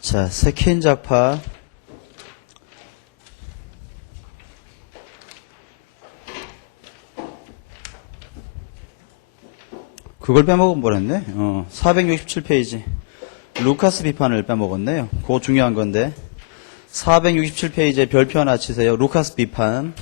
자, 세케인즈 학파. 그걸 빼먹은 뻔했네. 467페이지. 루카스 비판을 빼먹었네요. 그거 중요한 건데. 467페이지에 별표 하나 치세요. 루카스 비판.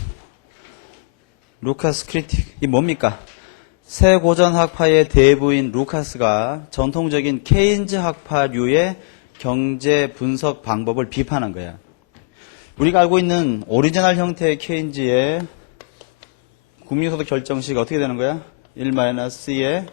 루카스 크리틱. 이 뭡니까? 새 고전 학파의 대부인 루카스가 전통적인 케인즈 학파류의 경제 분석 방법을 비판한 거야. 우리가 알고 있는 오리지널 형태의 케인즈의 국민소득 결정식 어떻게 되는 거야? 1-C에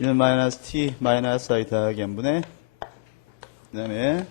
1-T-I 더하기 n분의 그 다음에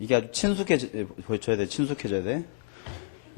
이게 아주 보여줘야 돼. 친숙해져야 돼.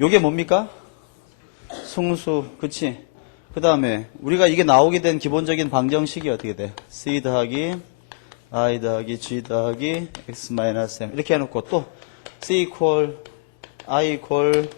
요게 뭡니까? 승수. 그치? 그 다음에 우리가 이게 나오게 된 기본적인 방정식이 어떻게 돼? C 더하기 I 더하기 G 더하기 X 마이너스 M 이렇게 해놓고 또 C equal I equal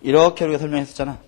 이렇게 우리가 설명했었잖아.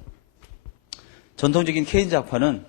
전통적인 케인즈 학파는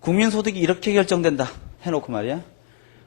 국민소득이 이렇게 결정된다 해놓고 말이야.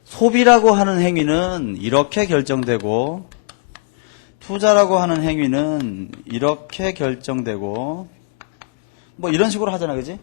소비라고 하는 행위는 이렇게 결정되고 투자라고 하는 행위는 이렇게 결정되고 뭐 이런 식으로 하잖아. 그지?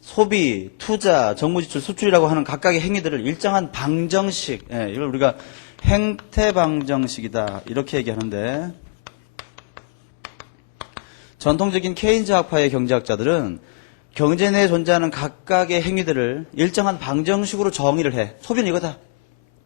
소비, 투자, 정부지출, 수출이라고 하는 각각의 행위들을 일정한 방정식, 이걸 우리가 행태 방정식이다 이렇게 얘기하는데 전통적인 케인즈 학파의 경제학자들은 경제 내에 존재하는 각각의 행위들을 일정한 방정식으로 정의를 해. 소비는 이거다.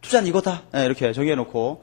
투자는 이거다. 이렇게 정해놓고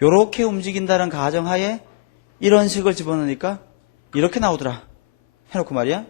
이렇게 움직인다는 가정하에 이런 식을 집어넣으니까 이렇게 나오더라 해놓고 말이야.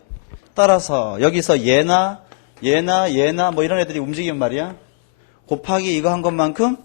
따라서 여기서 얘나 뭐 이런 애들이 움직이면 말이야. 곱하기 이거 한 것만큼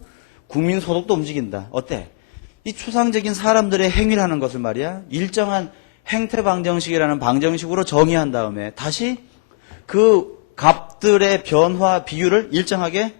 국민소득도 움직인다. 어때? 이 추상적인 사람들의 행위라는 것을 말이야. 일정한 행태 방정식이라는 방정식으로 정의한 다음에 다시 그 값들의 변화 비율을 일정하게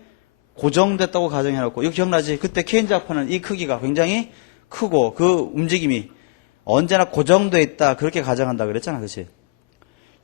고정됐다고 가정해놓고 이거 기억나지? 그때 케인즈 학파는 이 크기가 굉장히 크고 그 움직임이 언제나 고정돼 있다 그렇게 가정한다 그랬잖아. 그렇지?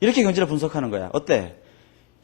이렇게 경제를 분석하는 거야. 어때?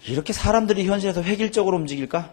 이렇게 사람들이 현실에서 획일적으로 움직일까?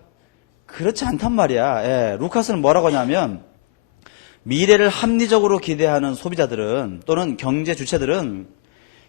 그렇지 않단 말이야. 루카스는 뭐라고 하냐면 미래를 합리적으로 기대하는 소비자들은 또는 경제 주체들은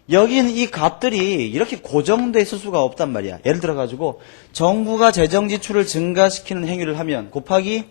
여기는 이 값들이 이렇게 고정돼 있을 수가 없단 말이야. 예를 들어 가지고 정부가 재정 지출을 증가시키는 행위를 하면 곱하기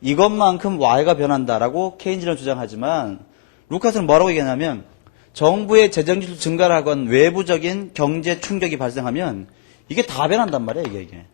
이것만큼 Y가 변한다라고 케인즈는 주장하지만 루카스는 뭐라고 얘기하냐면 정부의 재정 지출 증가를 하건 외부적인 경제 충격이 발생하면 이게 다 변한단 말이야. 이게.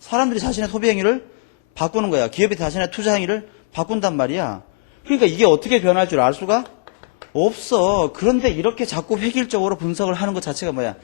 사람들이 자신의 소비 행위를 바꾸는 거야. 기업이 자신의 투자 행위를 바꾼단 말이야. 그러니까 이게 어떻게 변할 줄 알 수가 없어. 그런데 이렇게 자꾸 획일적으로 분석을 하는 것 자체가 뭐야?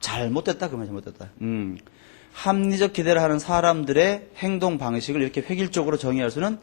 잘못됐다. 그 말 잘못됐다. 합리적 기대를 하는 사람들의 행동 방식을 이렇게 획일적으로 정의할 수는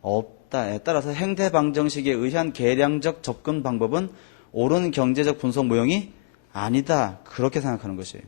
없다. 따라서 행태 방정식에 의한 계량적 접근 방법은 옳은 경제적 분석 모형이 아니다. 그렇게 생각하는 것이에요.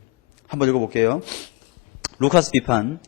한번 읽어볼게요. 루카스 비판.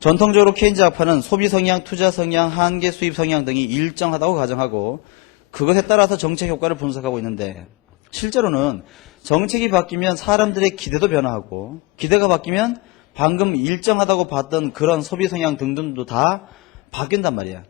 전통적으로 케인즈 학파는 소비 성향, 투자 성향, 한계 수입 성향 등이 일정하다고 가정하고 그것에 따라서 정책 효과를 분석하고 있는데 실제로는 정책이 바뀌면 사람들의 기대도 변화하고 기대가 바뀌면 방금 일정하다고 봤던 그런 소비 성향 등등도 다 바뀐단 말이야.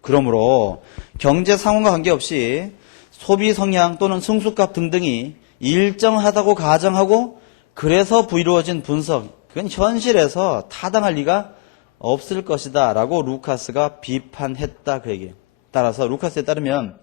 그러므로 경제 상황과 관계없이 소비 성향 또는 승수값 등등이 일정하다고 가정하고 그래서 이루어진 분석 그건 현실에서 타당할 리가 없을 것이다 라고 루카스가 비판했다 그 얘기예요. 따라서 루카스에 따르면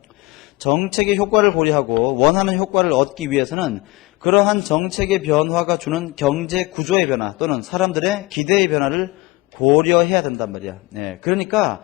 정책의 효과를 고려하고 원하는 효과를 얻기 위해서는 그러한 정책의 변화가 주는 경제 구조의 변화 또는 사람들의 기대의 변화를 고려해야 된단 말이야. 그러니까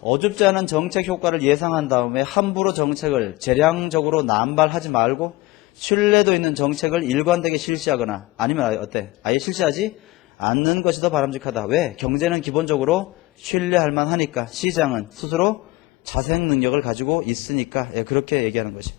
어줍지 않은 정책 효과를 예상한 다음에 함부로 정책을 재량적으로 남발하지 말고 신뢰도 있는 정책을 일관되게 실시하거나 아니면 어때? 아예 실시하지 않는 것이 더 바람직하다. 왜? 경제는 기본적으로 신뢰할 만하니까 시장은 스스로 자생 능력을 가지고 있으니까 그렇게 얘기하는 것이.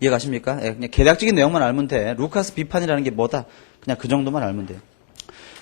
이해가십니까? 그냥 개략적인 내용만 알면 돼. 루카스 비판이라는 게 뭐다? 그냥 그 정도만 알면 돼요.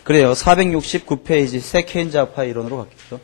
그래요. 469페이지 새 케인즈 학파 이론으로 갈게요.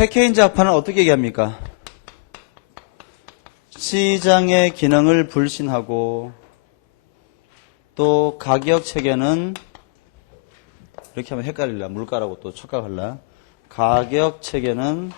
세케인즈 학파는 어떻게 얘기합니까? 시장의 기능을 불신하고 또 가격 체계는 이렇게 하면 헷갈릴라. 물가라고 또 착각할라. 가격 체계는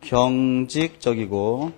경직적이고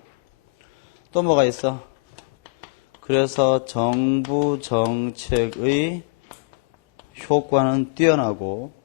또 뭐가 있어? 그래서 정부 정책의 효과는 뛰어나고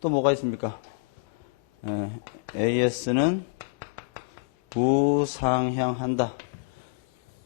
또 뭐가 있습니까? AS는 부상향한다.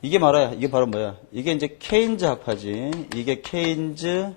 이게 말이야. 이게 바로 뭐야? 이게 이제 케인즈 학파지. 이게 케인즈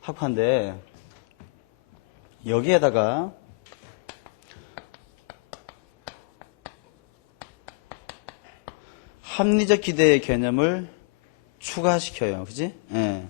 학파인데 여기에다가 합리적 기대의 개념을 추가시켜요. 그지? 예.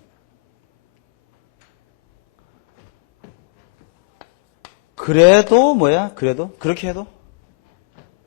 그래도 뭐야? 그래도 그렇게 해도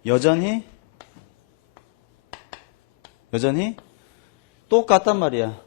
여전히 똑같단 말이야.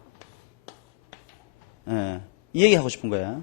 예. 이 얘기 하고 싶은 거야.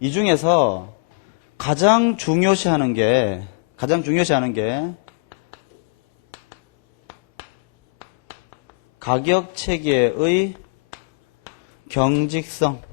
이 중에서 가장 중요시하는 게 가격 체계의 경직성.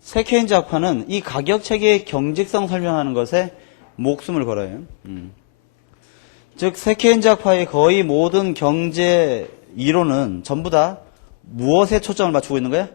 세케인즈 학파는 이 가격 체계의 경직성 설명하는 것에 목숨을 걸어요. 즉 세케인즈 학파의 거의 모든 경제 이론은 전부 다 무엇에 초점을 맞추고 있는 거야?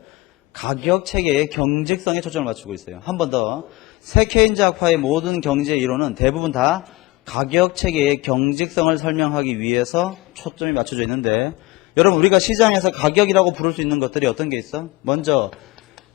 가격 체계의 경직성에 초점을 맞추고 있어요. 한 번 더. 세케인즈 학파의 모든 경제 이론은 대부분 다 가격 체계의 경직성을 설명하기 위해서 초점이 맞춰져 있는데 여러분 우리가 시장에서 가격이라고 부를 수 있는 것들이 어떤 게 있어? 먼저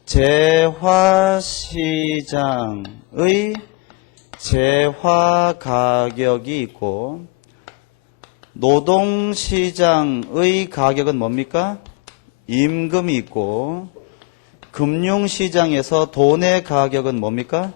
재화시장의 재화가격이 있고 노동시장의 가격은 뭡니까? 임금이 있고 금융시장에서 돈의 가격은 뭡니까?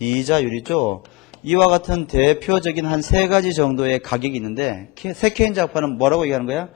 이자율이죠. 이와 같은 대표적인 한 세 가지 정도의 가격이 있는데 세케인즈 학파는 뭐라고 얘기하는 거야?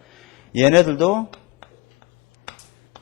얘네들도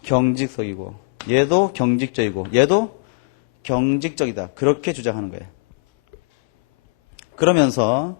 경직성이고 얘도 경직적이고 얘도 경직적이다. 그렇게 주장하는 거예요. 그러면서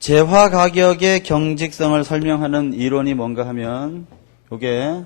재화가격의 경직성을 설명하는 이론이 뭔가 하면 이게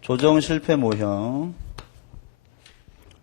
조정실패 모형,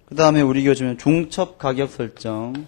그 다음에 우리 요즘에 중첩가격 설정,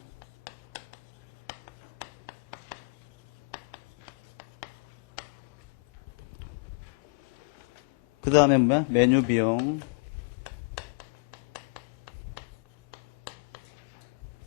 그 다음에 뭐야? 메뉴 비용,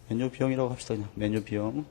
메뉴 비용이라고 합시다. 그냥 메뉴 비용,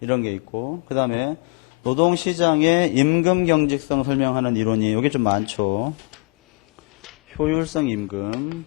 이런 게 있고, 그 다음에 노동시장의 임금 경직성 설명하는 이론이 이게 좀 많죠. 효율성 임금,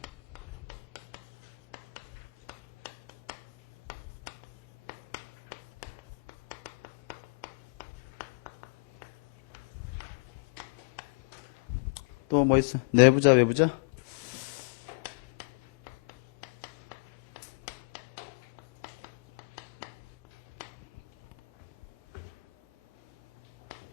또 뭐 있어? 내부자, 외부자?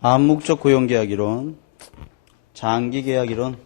암묵적 고용계약 이론, 장기계약 이론,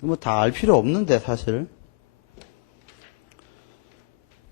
뭐 다 알 필요 없는데 사실.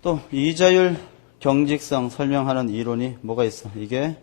또 이자율 경직성 설명하는 이론이 뭐가 있어? 이게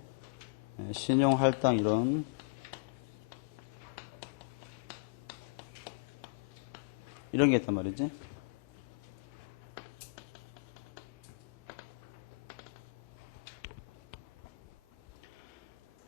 신용할당 이론, 이런 게 있단 말이지.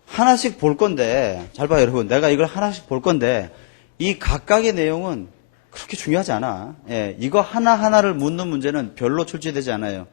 하나씩 볼 건데, 잘 봐요 여러분. 내가 이걸 하나씩 볼 건데 이 각각의 내용은 그렇게 중요하지 않아. 예, 이거 하나하나를 묻는 문제는 별로 출제되지 않아요.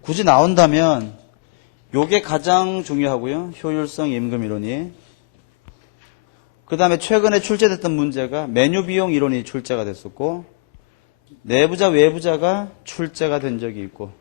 굳이 나온다면 요게 가장 중요하고요. 효율성 임금 이론이. 그 다음에 최근에 출제됐던 문제가 메뉴 비용 이론이 출제가 됐었고, 내부자, 외부자가 출제가 된 적이 있고,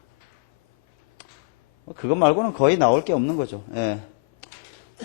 그것 말고는 거의 나올 게 없는 거죠. 예.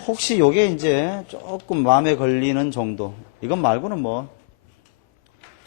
혹시 요게 이제 조금 마음에 걸리는 정도. 이것 말고는 뭐,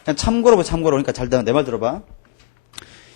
그냥 참고로 그러니까 잘 내 말 들어봐.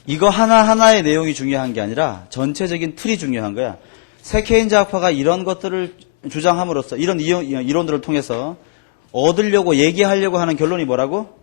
이거 하나하나의 내용이 중요한 게 아니라 전체적인 틀이 중요한 거야. 새 케인즈 학파가 이런 것들을 주장함으로써 이런 이론들을 통해서 얻으려고 얘기하려고 하는 결론이 뭐라고?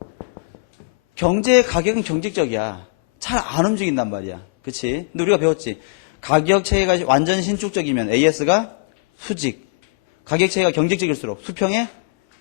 경제의 가격은 경직적이야. 잘 안 움직인단 말이야. 그치? 근데 우리가 배웠지. 가격 체계가 완전 신축적이면 AS가 수직. 가격 체계가 경직적일수록 수평에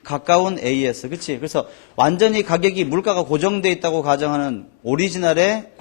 가까운 AS. 그치? 그래서 완전히 가격이 물가가 고정되어 있다고 가정하는 오리지널의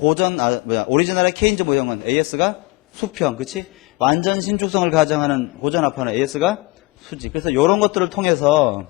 케인즈 모형은 AS가 수평. 그치? 완전 신축성을 가정하는 고전 합파는 AS가 수직. 그래서 이런 것들을 통해서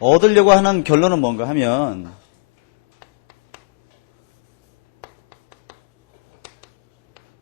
얻으려고 하는 결론은 뭔가 하면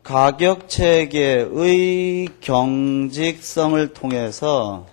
가격 체계의 경직성을 통해서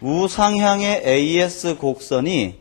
우상향의 AS 곡선이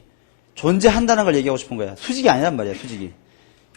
존재한다는 걸 얘기하고 싶은 거야. 수직이 아니란 말이야, 수직이.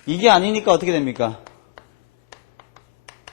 이게 아니니까 어떻게 됩니까?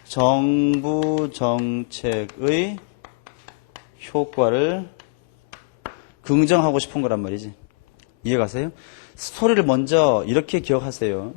정부 정책의 효과를 긍정하고 싶은 거란 말이지. 이해가세요? 스토리를 먼저 이렇게 기억하세요.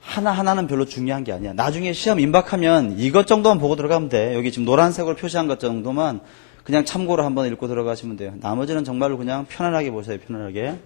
하나하나는 별로 중요한 게 아니야. 나중에 시험 임박하면 이것 정도만 보고 들어가면 돼. 여기 지금 노란색으로 표시한 것 정도만 그냥 참고로 한번 읽고 들어가시면 돼요. 나머지는 정말로 그냥 편안하게 보세요. 편안하게.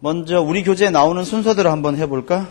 먼저 우리 교재에 나오는 순서대로 한번 해볼까?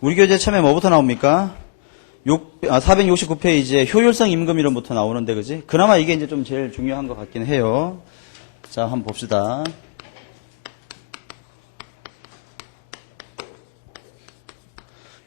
우리 교재 처음에 뭐부터 나옵니까? 469페이지에 효율성 임금 이론부터 나오는데, 그지? 그나마 이게 이제 좀 제일 중요한 것 같긴 해요. 자, 한번 봅시다.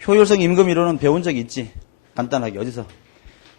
효율성 임금 이론은 배운 적 있지? 간단하게. 어디서?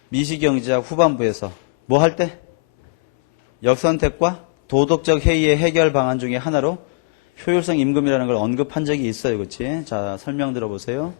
미시경제학 후반부에서. 뭐 할 때? 역선택과 도덕적 해이의 해결 방안 중에 하나로 효율성 임금이라는 걸 언급한 적이 있어요. 그치? 자, 설명 들어보세요.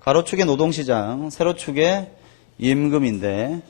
가로축의 노동시장, 세로축의 임금인데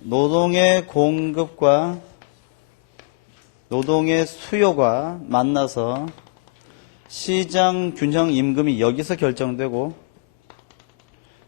노동의 공급과 노동의 수요가 만나서 시장 균형 임금이 여기서 결정되고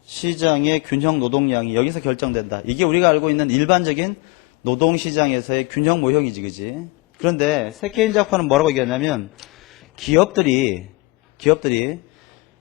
시장의 균형 노동량이 여기서 결정된다. 이게 우리가 알고 있는 일반적인 노동시장에서의 균형 모형이지, 그지? 그런데 세케인즈 학파는 뭐라고 얘기하냐면 기업들이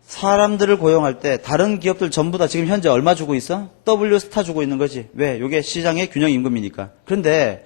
사람들을 고용할 때 다른 기업들 전부 다 지금 현재 얼마 주고 있어? W 스타 주고 있는 거지. 왜? 이게 시장의 균형 임금이니까. 그런데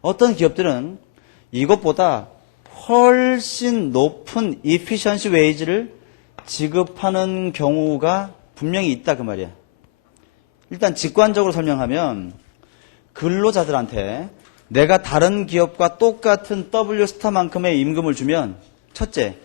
어떤 기업들은 이것보다 훨씬 높은 efficiency wage를 지급하는 경우가 분명히 있다 그 말이야. 일단 직관적으로 설명하면 근로자들한테 내가 다른 기업과 똑같은 W 스타만큼의 임금을 주면 첫째,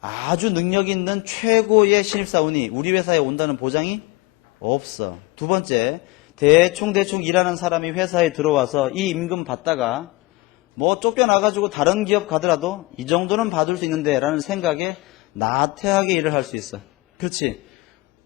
아주 능력 있는 최고의 신입사원이 우리 회사에 온다는 보장이 없어. 두 번째, 대충 일하는 사람이 회사에 들어와서 이 임금 받다가 뭐 쫓겨나가지고 다른 기업 가더라도 이 정도는 받을 수 있는데 라는 생각에 나태하게 일을 할 수 있어. 그렇지.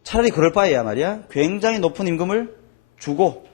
차라리 그럴 바에야 말이야. 굉장히 높은 임금을 주고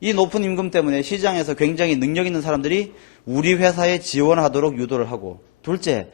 이 높은 임금 때문에 시장에서 굉장히 능력 있는 사람들이 우리 회사에 지원하도록 유도를 하고, 둘째,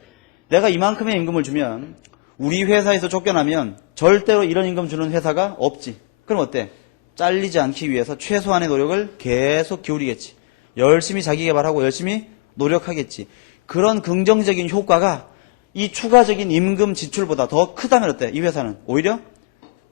내가 이만큼의 임금을 주면 우리 회사에서 쫓겨나면 절대로 이런 임금 주는 회사가 없지. 그럼 어때? 잘리지 않기 위해서 최소한의 노력을 계속 기울이겠지. 열심히 자기 개발하고 열심히 노력하겠지. 그런 긍정적인 효과가 이 추가적인 임금 지출보다 더 크다면 어때? 이 회사는 오히려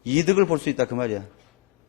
이득을 볼 수 있다 그 말이야.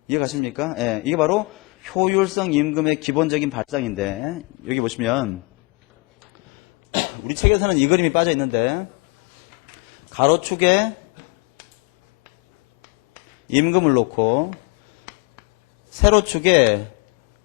이해가십니까? 예, 이게 바로 효율성 임금의 기본적인 발상인데, 여기 보시면 우리 책에서는 이 그림이 빠져 있는데 가로축에 임금을 놓고 세로축에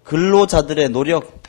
근로자들의 노력,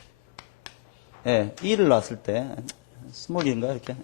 1을 놨을 때, 스몰인가 이렇게,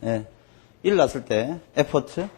1을 놨을 때 에포트.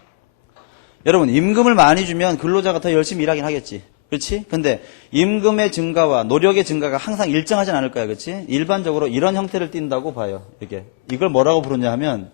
여러분, 임금을 많이 주면 근로자가 더 열심히 일하긴 하겠지. 그렇지? 근데 임금의 증가와 노력의 증가가 항상 일정하진 않을 거야. 그렇지? 일반적으로 이런 형태를 띈다고 봐요. 이게. 이걸 뭐라고 부르냐 하면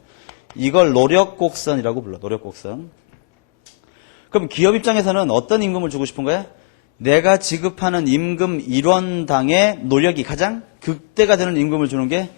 이걸 노력곡선이라고 불러. 노력곡선. 그럼 기업 입장에서는 어떤 임금을 주고 싶은 거야? 내가 지급하는 임금 1원당의 노력이 가장 극대가 되는 임금을 주는 게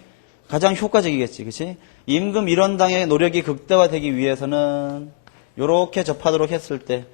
가장 효과적이겠지. 그치? 임금 1원당의 노력이 극대화되기 위해서는 요렇게 접하도록 했을 때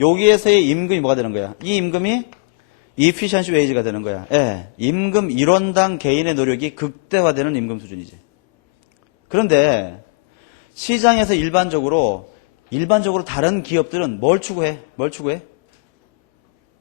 여기에서의 임금이 뭐가 되는 거야? 이 임금이 efficiency wage가 되는 거야. 예, 임금 1원당 개인의 노력이 극대화되는 임금 수준이지. 그런데 시장에서 일반적으로 다른 기업들은 뭘 추구해?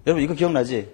여러분 이거 기억나지?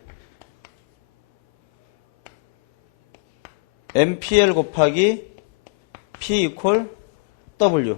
MPL 곱하기 P equal W.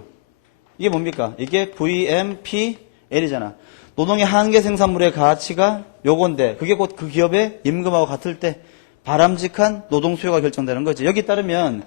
이게 뭡니까? 이게 VMPL이잖아. 노동의 한계 생산물의 가치가 요건데 그게 곧 그 기업의 임금하고 같을 때 바람직한 노동 수요가 결정되는 거지. 여기 따르면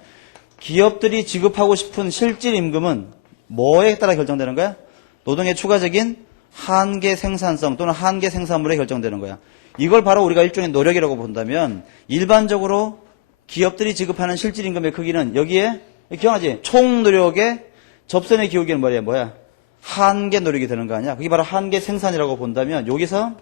기업들이 지급하고 싶은 실질 임금은 뭐에 따라 결정되는 거야? 노동의 추가적인 한계 생산성 또는 한계 생산물에 결정되는 거야. 이걸 바로 우리가 일종의 노력이라고 본다면 일반적으로 기업들이 지급하는 실질 임금의 크기는 여기에 기억하지? 총 노력의 접선의 기울기는 뭐야? 한계 노력이 되는 거 아니야? 그게 바로 한계 생산이라고 본다면 여기서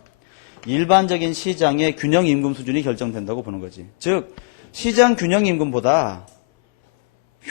일반적인 시장의 균형 임금 수준이 결정된다고 보는 거지. 즉 시장 균형 임금보다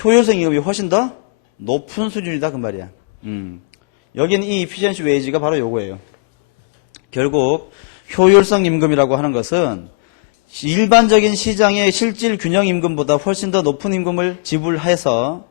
효율성 임금이 훨씬 더 높은 수준이다 그 말이야. 여기는 이 efficiency wage가 바로 요거예요. 결국 효율성 임금이라고 하는 것은 일반적인 시장의 실질 균형 임금보다 훨씬 더 높은 임금을 지불해서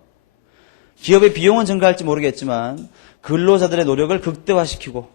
기업의 비용은 증가할지 모르겠지만 근로자들의 노력을 극대화시키고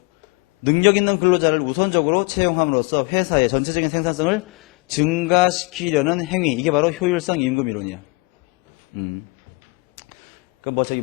능력 있는 근로자를 우선적으로 채용함으로써 회사의 전체적인 생산성을 증가시키려는 행위, 이게 바로 효율성 임금 이론이야.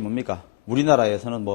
뭡니까? 우리나라에서는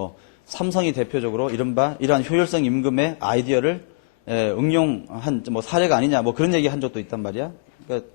삼성이 대표적으로 이러한 효율성 임금의 아이디어를 응용한 사례가 아니냐 그런 얘기 한 적도 있단 말이야. 그러니까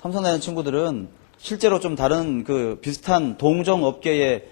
삼성 다니는 친구들은 실제로 좀 다른 비슷한 동종 업계의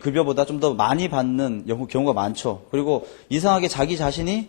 급여보다 좀 더 많이 받는 경우가 많죠. 그리고 이상하게 자기 자신이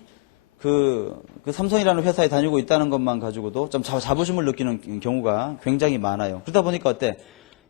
삼성이라는 회사에 다니고 있다는 것만 가지고도 좀 자부심을 느끼는 경우가 굉장히 많아요. 그러다 보니까 어때?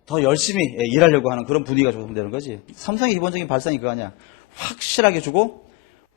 더 열심히 일하려고 하는 그런 분위기가 조성되는 거지. 삼성의 기본적인 발상이 그거 아니야. 확실하게 주고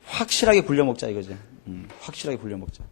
확실하게 굴려먹자 이거지. 확실하게 굴려먹자.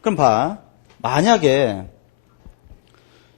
그럼 봐. 만약에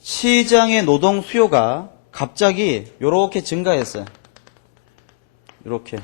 시장의 노동 수요가 갑자기 요렇게 증가했어요. 요렇게.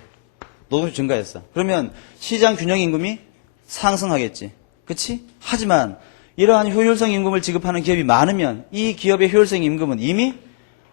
노동 수요 증가했어. 그러면 시장 균형 임금이 상승하겠지. 그치? 하지만 이러한 효율성 임금을 지급하는 기업이 많으면 이 기업의 효율성 임금은 이미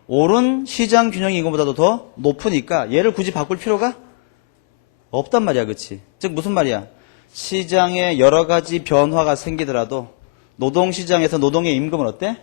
오른 시장 균형 임금보다도 더 높으니까 얘를 굳이 바꿀 필요가 없단 말이야. 그치? 즉 무슨 말이야? 시장에 여러 가지 변화가 생기더라도 노동시장에서 노동의 임금은 어때?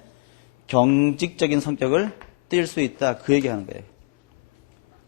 경직적인 성격을 띨 수 있다. 그 얘기하는 거예요.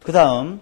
그 다음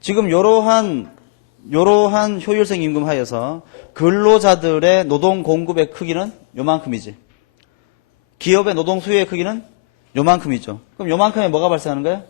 지금 요러한 효율성 임금 하에서 근로자들의 노동 공급의 크기는 요만큼이지. 기업의 노동 수요의 크기는 요만큼이죠. 그럼 요만큼에 뭐가 발생하는 거야?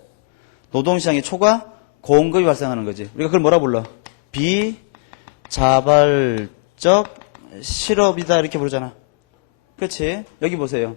노동시장의 초과 공급이 발생하는 거지. 우리가 그걸 뭐라 불러? 비자발적 실업이다 이렇게 부르잖아. 그렇지? 여기 보세요.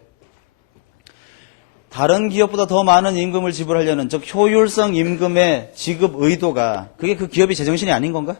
다른 기업보다 더 많은 임금을 지불하려는 즉 효율성 임금의 지급 의도가 그게 그 기업의 제정신이 아닌 건가?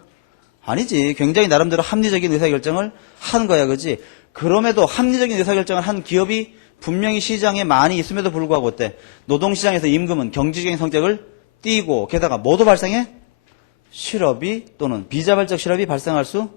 아니지. 굉장히 나름대로 합리적인 의사결정을 한 거야. 그지? 그럼에도 합리적인 의사결정을 한 기업이 분명히 시장에 많이 있음에도 불구하고 어때? 노동시장에서 임금은 경제적인 성격을 띠고 게다가 뭐도 발생해? 실업이 또는 비자발적 실업이 발생할 수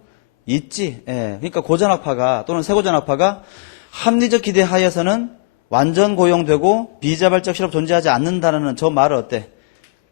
있지. 예. 그러니까 고전학파가 또는 새고전학파가 합리적 기대 하에서는 완전 고용되고 비자발적 실업 존재하지 않는다는 저 말을 어때?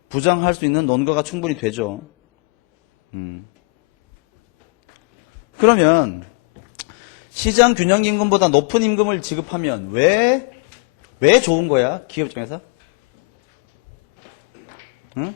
부정할 수 있는 논거가 충분히 되죠. 그러면 시장 균형 임금보다 높은 임금을 지급하면 왜 좋은 거야? 기업 입장에서? 응?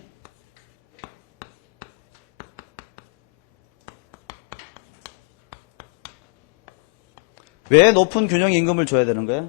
왜 높은 균형 임금을 줘야 되는 거야?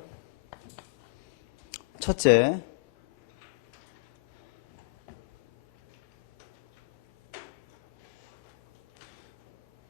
첫째,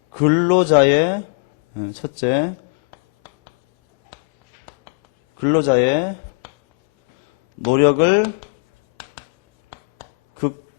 근로자의 노력을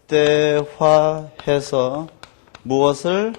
극대화해서 무엇을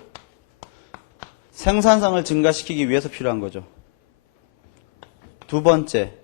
생산성을 증가시키기 위해서 필요한 거죠. 두 번째,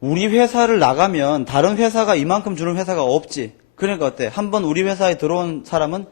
우리 회사를 나가면 다른 회사가 이만큼 주는 회사가 없지. 그러니까 어때? 한번 우리 회사에 들어온 사람은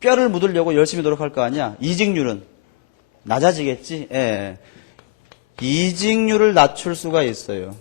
뼈를 묻으려고 열심히 노력할 거 아니야. 이직률은 낮아지겠지. 예. 이직률을 낮출 수가 있어요.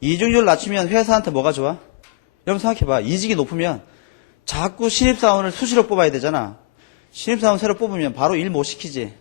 이직률을 낮추면 회사한테 뭐가 좋아? 여러분 생각해봐. 이직이 높으면 자꾸 신입사원을 수시로 뽑아야 되잖아. 신입사원 새로 뽑으면 바로 일 못 시키지.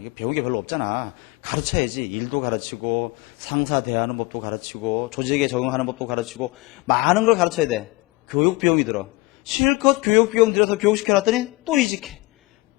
이거 배운 게 별로 없잖아. 가르쳐야지. 일도 가르치고 상사 대하는 법도 가르치고 조직에 적응하는 법도 가르치고 많은 걸 가르쳐야 돼. 교육 비용이 들어. 실컷 교육 비용 들여서 교육시켜놨더니 또 이직해.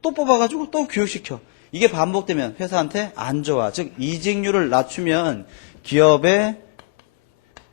또 뽑아가지고 또 교육시켜. 이게 반복되면 회사한테 안 좋아. 즉 이직률을 낮추면 기업의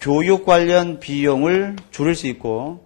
교육 관련 비용을 줄일 수 있고,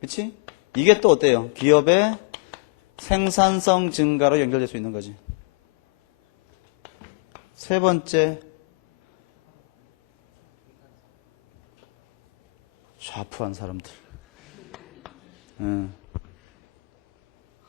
그치? 이게 또 어때요? 기업의 생산성 증가로 연결될 수 있는 거지. 세 번째, 좌푸한 사람들.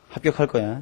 합격할 거야.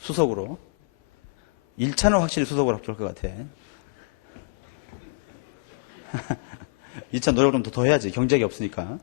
수석으로. 1차는 확실히 수석으로 합격할 것 같아. 2차 노력을 좀 더 해야지. 경쟁이 없으니까.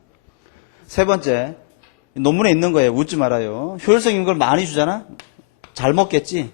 세 번째, 논문에 있는 거예요. 웃지 말아요. 효율성 있는 걸 많이 주잖아? 잘 먹겠지?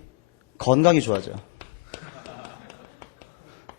건강이 좋아져.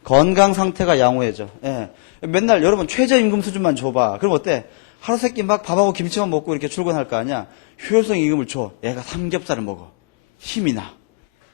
건강 상태가 양호해져. 예. 맨날 여러분 최저임금 수준만 줘봐. 그럼 어때? 하루 세끼 막 밥하고 김치만 먹고 이렇게 출근할 거 아니야? 효율성 임금을 줘. 얘가 삼겹살을 먹어. 힘이 나.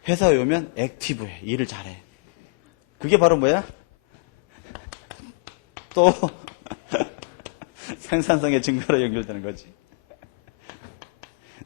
회사에 오면 액티브해. 일을 잘해. 그게 바로 뭐야? 또 생산성의 증가로 연결되는 거지.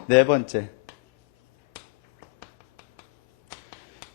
네 번째,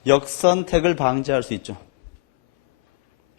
역선택을 방지할 수 있죠.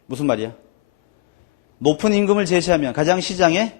무슨 말이야? 높은 임금을 제시하면 가장 시장에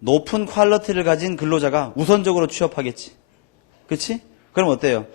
높은 퀄리티를 가진 근로자가 우선적으로 취업하겠지. 그치? 그럼 어때요?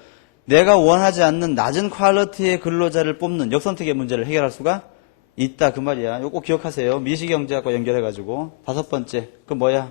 내가 원하지 않는 낮은 퀄리티의 근로자를 뽑는 역선택의 문제를 해결할 수가 있다 그 말이야. 이거 꼭 기억하세요. 미시경제학과 연결해가지고. 다섯 번째, 그 뭐야?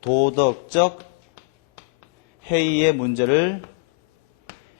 도덕적 해이의 문제를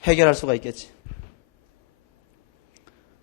해결할 수가 있겠지.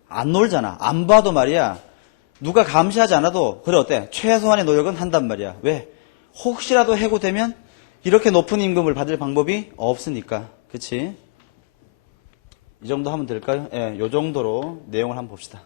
안 놀잖아. 안 봐도 말이야. 누가 감시하지 않아도 그래 어때? 최소한의 노력은 한단 말이야. 왜? 혹시라도 해고되면 이렇게 높은 임금을 받을 방법이 없으니까. 그치? 이 정도 하면 될까요? 예, 이 정도로 내용을 한번 봅시다.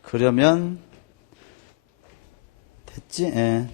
그러면 됐지? 예.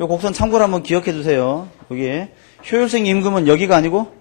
요 곡선 참고로 한번 기억해 두세요. 여기 효율성 임금은 여기가 아니고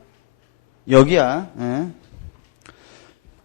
여기야. 예.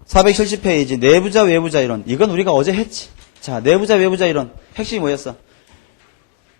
470페이지 내부자 외부자 이론. 이건 우리가 어제 했지. 자, 내부자 외부자 이론 핵심이 뭐였어?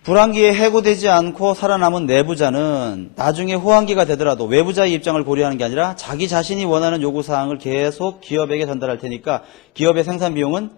불황기에 해고되지 않고 살아남은 내부자는 나중에 호황기가 되더라도 외부자의 입장을 고려하는 게 아니라 자기 자신이 원하는 요구사항을 계속 기업에게 전달할 테니까 기업의 생산 비용은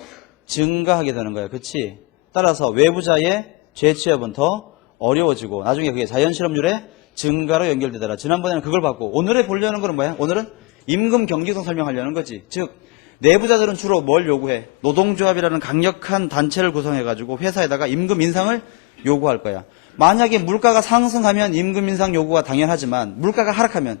증가하게 되는 거예요. 그치? 따라서 외부자의 재취업은 더 어려워지고 나중에 그게 자연실업률의 증가로 연결되더라. 지난번에는 그걸 봤고 오늘에 보려는 거는 뭐야? 오늘은 임금 경직성 설명하려는 거지. 즉 내부자들은 주로 뭘 요구해? 노동조합이라는 강력한 단체를 구성해가지고 회사에다가 임금 인상을 요구할 거야. 만약에 물가가 상승하면 임금 인상 요구가 당연하지만 물가가 하락하면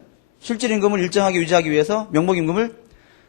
실질 임금을 일정하게 유지하기 위해서 명목 임금을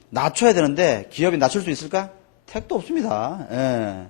낮춰야 되는데 기업이 낮출 수 있을까? 택도 없습니다. 예.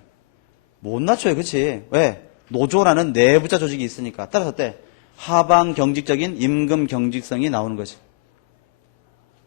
못 낮춰요. 그치? 왜? 노조라는 내부자 조직이 있으니까. 따라서 어때? 하방 경직적인 임금 경직성이 나오는 거지.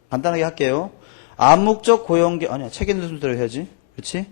간단하게 할게요. 암묵적 고용계, 아니야, 책 있는 순서대로 해야지. 그렇지?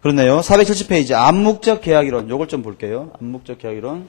그렇네요. 470페이지. 암묵적 계약이론. 요걸 좀 볼게요. 암묵적 계약이론.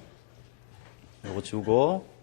요거 지우고.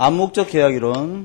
암묵적 계약이론.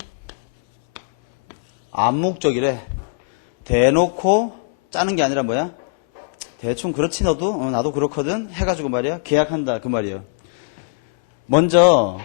암묵적이래. 대놓고 짜는 게 아니라 뭐야? 대충 그렇지 너도 나도 그렇거든 해가지고 말이야 계약한다 그 말이에요. 먼저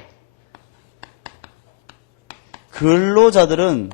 근로자들은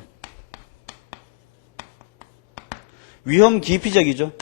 위험 기피적이죠.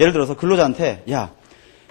예를 들어서 근로자한테 야,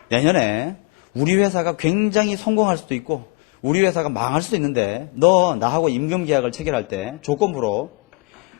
내년에 우리 회사가 굉장히 성공할 수도 있고 우리 회사가 망할 수도 있는데 너 나하고 임금 계약을 체결할 때 조건부로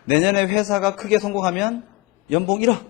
내년에 회사가 크게 성공하면 연봉 1억,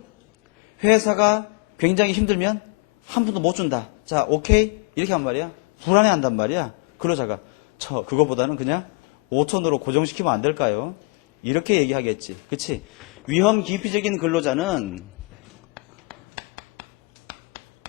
회사가 굉장히 힘들면 한 푼도 못 준다. 자, 오케이? 이렇게 한 말이야. 불안해한단 말이야. 근로자가 그거보다는 그냥 5천으로 고정시키면 안 될까요? 이렇게 얘기하겠지. 그치? 위험 기피적인 근로자는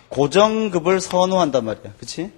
고정급을 선호한단 말이야. 그치?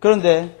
그런데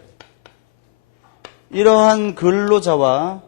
이러한 근로자와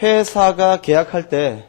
회사가 계약할 때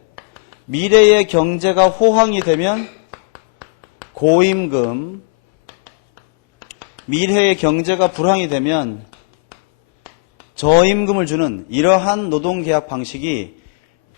미래의 경제가 호황이 되면 고임금, 미래의 경제가 불황이 되면 저임금을 주는 이러한 노동계약 방식이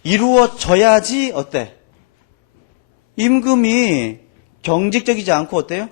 이루어져야지 어때? 임금이 경직적이지 않고 어때요?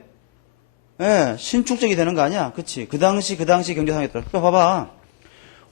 예, 신축적이 되는 거 아니야? 그치? 그 당시 경제상황에 따라. 봐봐.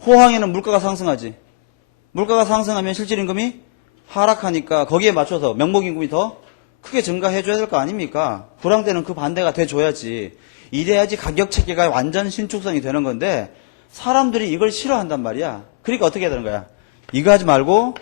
호황에는 물가가 상승하지. 물가가 상승하면 실질임금이 하락하니까 거기에 맞춰서 명목임금이 더 크게 증가해줘야 될 거 아닙니까? 불황 때는 그 반대가 돼줘야지. 이래야지 가격체계가 완전 신축성이 되는 건데 사람들이 이걸 싫어한단 말이야. 그러니까 어떻게 해야 되는 거야? 이거 하지 말고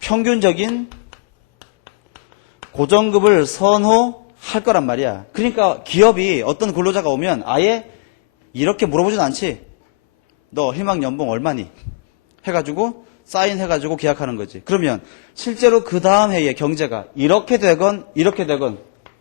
평균적인 고정급을 선호할 거란 말이야. 그러니까 기업이 어떤 근로자가 오면 아예 이렇게 물어보진 않지. 너 희망 연봉 얼마니? 해가지고 사인해가지고 계약하는 거지. 그러면 실제로 그 다음 해에 경제가 이렇게 되건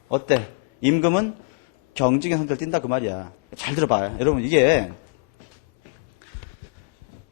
어때? 임금은 경직의 선택을 띈다 그 말이야. 잘 들어봐요. 여러분 이게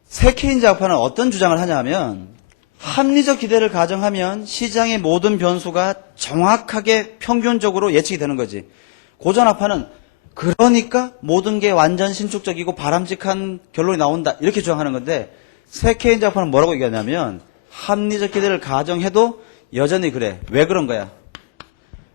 새 케인즈 학파는 어떤 주장을 하냐 하면 합리적 기대를 가정하면 시장의 모든 변수가 정확하게 평균적으로 예측이 되는 거지. 고전 학파는 그러니까 모든 게 완전 신축적이고 바람직한 결론이 나온다 이렇게 주장하는 건데 새 케인즈 학파는 뭐라고 얘기하냐면 합리적 기대를 가정해도 여전히 그래. 왜 그런 거야?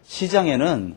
시장에는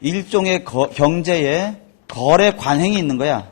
일종의 경제의 거래 관행이 있는 거야.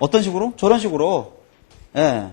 어떤 식으로? 저런 식으로. 예.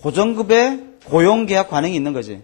고정급의 고용계약 관행이 있는 거지.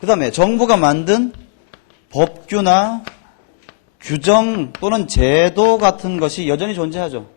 그 다음에 정부가 만든 법규나 규정 또는 제도 같은 것이 여전히 존재하죠.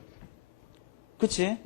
그치?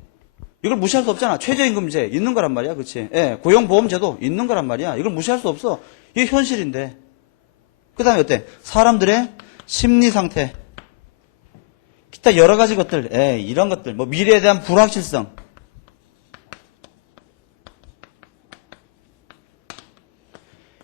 이걸 무시할 수 없잖아. 최저임금제 있는 거란 말이야. 그치? 예. 고용보험제도 있는 거란 말이야. 이걸 무시할 수 없어. 이게 현실인데. 그 다음에 어때? 사람들의 심리 상태. 기타 여러 가지 것들, 이런 것들, 뭐 미래에 대한 불확실성.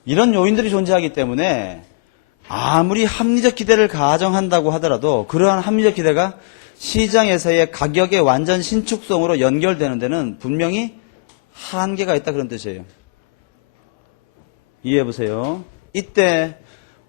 이런 요인들이 존재하기 때문에 아무리 합리적 기대를 가정한다고 하더라도 그러한 합리적 기대가 시장에서의 가격의 완전 신축성으로 연결되는 데는 분명히 한계가 있다 그런 뜻이에요. 이해해 보세요. 이때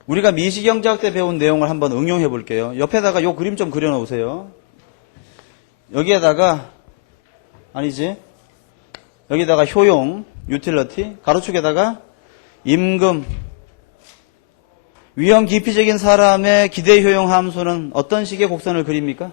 우리가 미시경제학 때 배운 내용을 한번 응용해 볼게요. 옆에다가 요 그림 좀 그려 놓으세요. 여기에다가 여기다가 효용, 유틸러티, 가로축에다가 임금, 위험 기피적인 사람의 기대 효용 함수는 어떤 식의 곡선을 그립니까?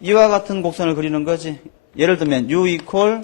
이와 같은 곡선을 그리는 거지. 예를 들면 U equal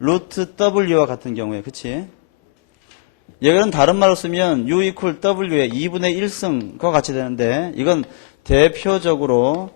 루트 W와 같은 경우에, 그치? 얘는 다른 말로 쓰면 U equal W의 2분의 1승과 같이 되는데 이건 대표적으로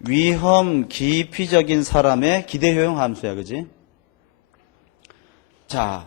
위험 기피적인 사람의 기대 효용 함수야, 그지? 자,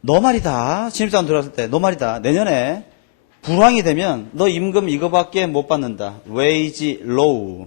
너 말이다. 신입사원 들어왔을 때 너 말이다. 내년에 불황이 되면 너 임금 이거밖에 못 받는다. wage low.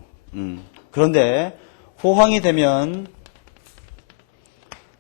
그런데 호황이 되면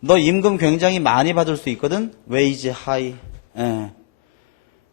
너 임금 굉장히 많이 받을 수 있거든. wage high.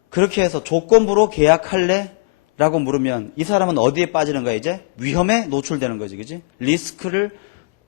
그렇게 해서 조건부로 계약할래? 라고 물으면 이 사람은 어디에 빠지는 거야 이제? 위험에 노출되는 거지. 그지? 리스크를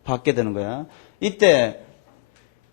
받게 되는 거야. 이때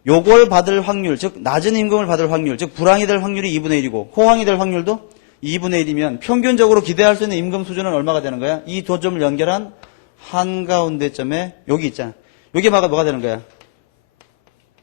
요걸 받을 확률, 즉 낮은 임금을 받을 확률, 즉 불황이 될 확률이 2분의 1이고 호황이 될 확률도 2분의 1이면 평균적으로 기대할 수 있는 임금 수준은 얼마가 되는 거야? 이 두 점을 연결한 한가운데 점에 여기 있잖아. 여기 뭐가 되는 거야?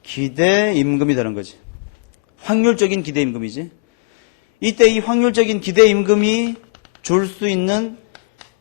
기대 임금이 되는 거지. 확률적인 기대 임금이지. 이때 이 확률적인 기대 임금이 줄 수 있는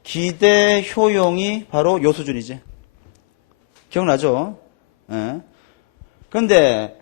기대 효용이 바로 요 수준이지. 기억나죠? 예. 근데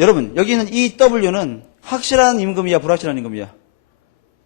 여러분, 여기는 이 W는 확실한 임금이야, 불확실한 임금이야?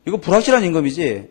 이거 불확실한 임금이지.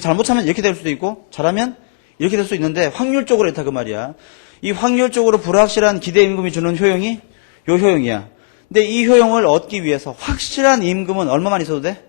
잘못하면 이렇게 될 수도 있고, 잘하면 이렇게 될 수 있는데, 확률적으로 이렇다 그 말이야. 이 확률적으로 불확실한 기대 임금이 주는 효용이 요 효용이야. 근데 이 효용을 얻기 위해서 확실한 임금은 얼마만 있어도 돼?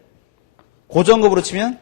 고정급으로 치면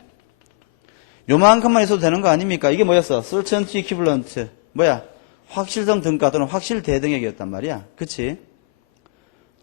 요만큼만 있어도 되는 거 아닙니까? 이게 뭐였어? certainty equivalent. 뭐야? 확실성 등가 또는 확실 대등액이었단 말이야. 그치?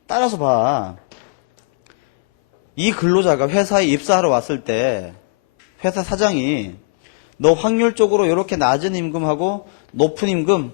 따라서 봐. 이 근로자가 회사에 입사하러 왔을 때 회사 사장이 너 확률적으로 이렇게 낮은 임금하고 높은 임금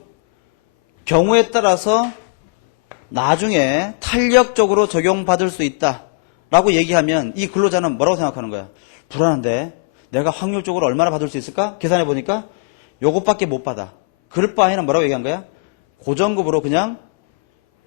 경우에 따라서 나중에 탄력적으로 적용받을 수 있다 라고 얘기하면 이 근로자는 뭐라고 생각하는 거야? 불안한데 내가 확률적으로 얼마나 받을 수 있을까? 계산해 보니까 요것밖에 못 받아. 그럴 바에는 뭐라고 얘기한 거야? 고정급으로 그냥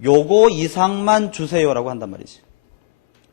요거 이상만 주세요라고 한단 말이지.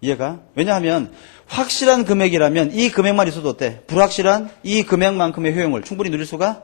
이해가? 왜냐하면 확실한 금액이라면 이 금액만 있어도 어때? 불확실한 이 금액만큼의 효용을 충분히 누릴 수가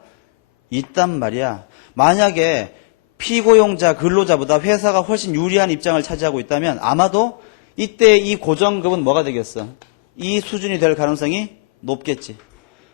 있단 말이야. 만약에 피고용자, 근로자보다 회사가 훨씬 유리한 입장을 차지하고 있다면 아마도 이때 이 고정급은 뭐가 되겠어? 이 수준이 될 가능성이 높겠지.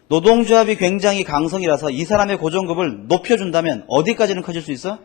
노동조합이 굉장히 강성이라서 이 사람의 고정급을 높여준다면 어디까지는 커질 수 있어?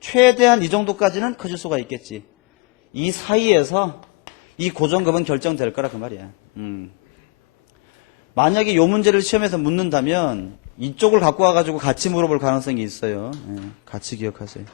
최대한 이 정도까지는 커질 수가 있겠지. 이 사이에서 이 고정급은 결정될 거라 그 말이야. 만약에 이 문제를 시험에서 묻는다면 이쪽을 갖고 와가지고 같이 물어볼 가능성이 있어요. 같이 기억하세요.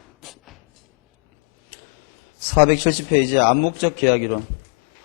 470페이지 암묵적 계약이론.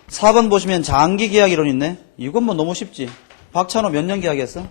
4번 보시면 장기 계약이론 있네. 이건 뭐 너무 쉽지. 박찬호 몇 년 계약했어?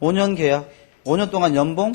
5년 계약. 5년 동안 연봉?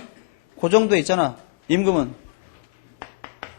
고정돼 있잖아. 임금은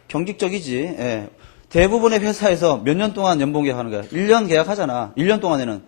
경직적이지. 예. 대부분의 회사에서 몇 년 동안 연봉 계약하는 거야? 1년 계약하잖아. 1년 동안에는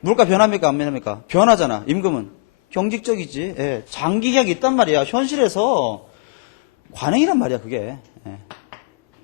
물가 변합니까? 안 변합니까? 변하잖아. 임금은 경직적이지. 예. 장기 계약이 있단 말이야. 현실에서 관행이란 말이야 그게. 예.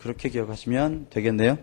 그렇게 기억하시면 되겠네요.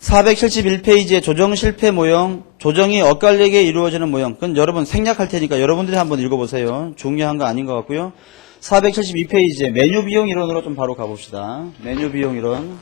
471페이지의 조정 실패 모형, 조정이 엇갈리게 이루어지는 모형. 그건 여러분 생략할 테니까 여러분들이 한번 읽어보세요. 중요한 거 아닌 것 같고요. 472페이지에 메뉴 비용 이론으로 좀 바로 가봅시다. 메뉴 비용 이론.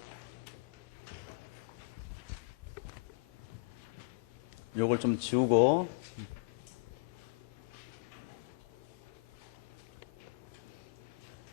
요걸 좀 지우고.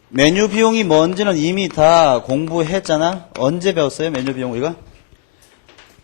메뉴 비용이 뭔지는 이미 다 공부했잖아. 언제 배웠어요? 메뉴 비용 우리가?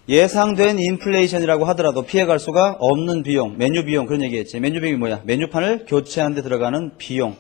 예상된 인플레이션이라고 하더라도 피해갈 수가 없는 비용, 메뉴 비용 그런 얘기했지. 메뉴 비용이 뭐야? 메뉴판을 교체하는 데 들어가는 비용.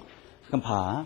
그럼 봐.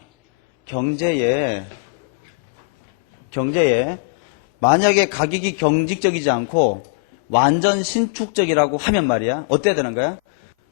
경제에 만약에 가격이 경직적이지 않고 완전 신축적이라고 하면 말이야. 어때야 되는 거야?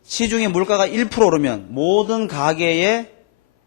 시중에 물가가 1% 오르면 모든 가게의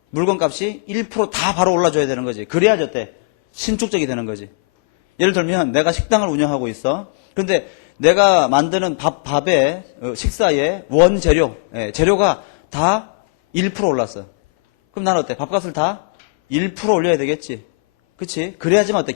물건값이 1% 다 바로 올라줘야 되는 거지. 그래야지 어때? 신축적이 되는 거지. 예를 들면 내가 식당을 운영하고 있어. 근데 내가 만드는 밥에 식사에 원재료, 재료가 다 1% 올랐어. 그럼 나는 어때? 밥값을 다 1% 올려야 되겠지. 그치? 그래야지만 어때?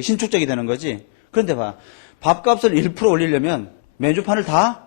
신축적이 되는 거지. 그런데 봐. 밥값을 1% 올리려면 메뉴판을 다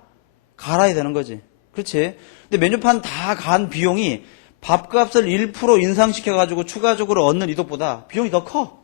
갈아야 되는 거지. 그렇지? 근데 메뉴판 다 간 비용이 밥값을 1% 인상시켜가지고 추가적으로 얻는 이득보다 비용이 더 커.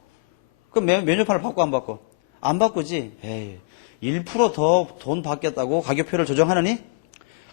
그럼 메뉴판을 바꿔 안 바꿔? 안 바꾸지. 에이, 1% 더 돈 받겠다고 가격표를 조정하느니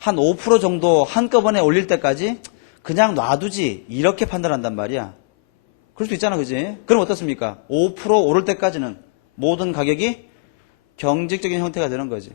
한 5% 정도 한꺼번에 올릴 때까지 그냥 놔두지. 이렇게 판단한단 말이야. 그럴 수 있잖아, 그지? 그럼 어떻습니까? 5% 오를 때까지는 모든 가격이 경직적인 형태가 되는 거지.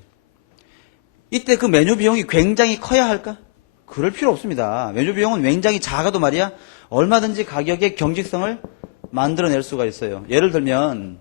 이때 그 메뉴 비용이 굉장히 커야 할까? 그럴 필요 없습니다. 메뉴 비용은 굉장히 작아도 말이야 얼마든지 가격의 경직성을 만들어낼 수가 있어요. 예를 들면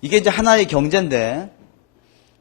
이게 이제 하나의 경제인데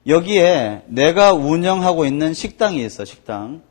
여기에 내가 운영하고 있는 식당이 있어. 식당.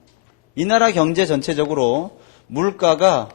이 나라 경제 전체적으로 물가가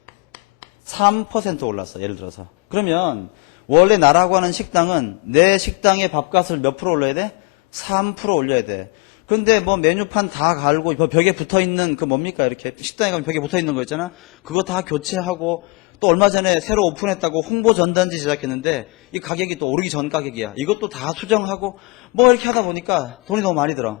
3% 올랐어. 예를 들어서. 그러면 원래 나라고 하는 식당은 내 식당의 밥값을 몇 프로 올려야 돼? 3% 올려야 돼. 근데 뭐 메뉴판 다 갈고 벽에 붙어있는 그 뭡니까? 이렇게 식당에 가면 벽에 붙어있는 거 있잖아. 그거 다 교체하고 또 얼마 전에 새로 오픈했다고 홍보 전단지 제작했는데 이 가격이 또 오르기 전 가격이야. 이것도 다 수정하고 뭐 이렇게 하다 보니까 돈이 너무 많이 들어.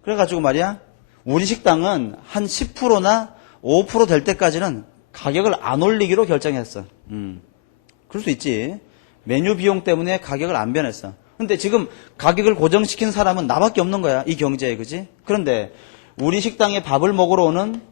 그래가지고 말이야 우리 식당은 한 10%나 5% 될 때까지는 가격을 안 올리기로 결정했어. 그럴 수 있지. 메뉴 비용 때문에 가격을 안 변했어. 근데 지금 가격을 고정시킨 사람은 나밖에 없는 거야. 이 경제에, 그지? 그런데 우리 식당에 밥을 먹으러 오는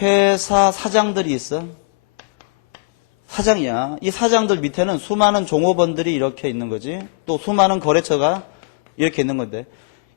회사 사장들이 있어. 사장이야. 이 사장들 밑에는 수많은 종업원들이 이렇게 있는 거지. 또 수많은 거래처가 이렇게 있는 건데,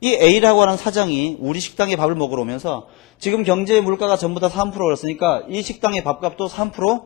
이 A라고 하는 사장이 우리 식당에 밥을 먹으러 오면서 지금 경제 물가가 전부 다 3% 올랐으니까 이 식당의 밥값도 3%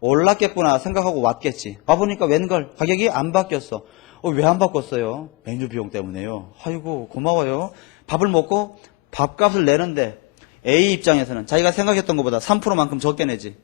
올랐겠구나 생각하고 왔겠지. 와보니까 웬걸 가격이 안 바뀌었어. 왜 안 바꿨어요? 메뉴 비용 때문에요. 아이고 고마워요. 밥을 먹고 밥값을 내는데 A 입장에서는 자기가 생각했던 것보다 3%만큼 적게 내지.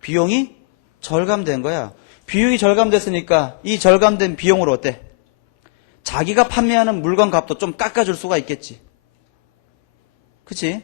비용이 절감된 거야. 비용이 절감됐으니까 이 절감된 비용으로 어때? 자기가 판매하는 물건 값도 좀 깎아줄 수가 있겠지. 그치?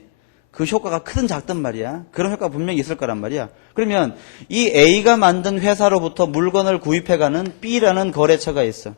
그 효과가 크든 작든 말이야. 그런 효과가 분명히 있을 거란 말이야. 그러면 이 A가 만든 회사로부터 물건을 구입해가는 B라는 거래처가 있어.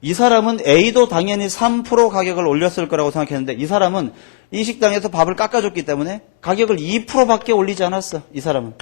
이 사람은 A도 당연히 3% 가격을 올렸을 거라고 생각했는데 이 사람은 이 식당에서 밥을 깎아줬기 때문에 가격을 2%밖에 올리지 않았어. 이 사람은.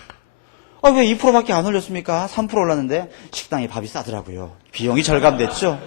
왜 2%밖에 안 올렸습니까? 3% 올랐는데 식당에 밥이 싸더라고요. 비용이 절감됐죠?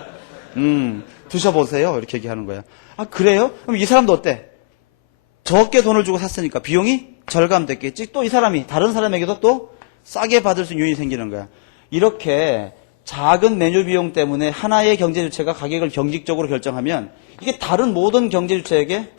드셔보세요. 이렇게 얘기하는 거야. 그래요? 그럼 이 사람도 어때? 적게 돈을 주고 샀으니까 비용이 절감됐겠지. 또 이 사람이 다른 사람에게도 또 싸게 받을 수 있는 요인이 생기는 거야. 이렇게 작은 메뉴 비용 때문에 하나의 경제 주체가 가격을 경직적으로 결정하면 이게 다른 모든 경제 주체에게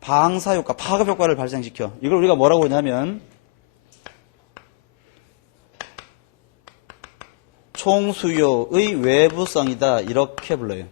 방사 효과, 파급 효과를 발생시켜. 이걸 우리가 뭐라고 그러냐면 총수요의 외부성이다. 이렇게 불러요.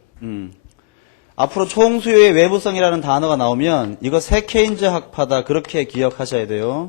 앞으로 총수요의 외부성이라는 단어가 나오면 이거 새 케인즈 학파다 그렇게 기억하셔야 돼요.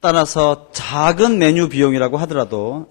따라서 작은 메뉴 비용이라고 하더라도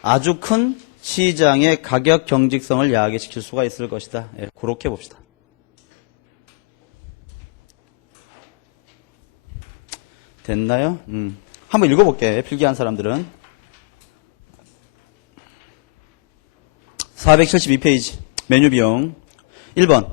아주 큰 시장의 가격 경직성을 야하게 시킬 수가 있을 것이다. 그렇게 봅시다. 됐나요? 한번 읽어볼게. 필기한 사람들은. 472페이지 메뉴 비용 1번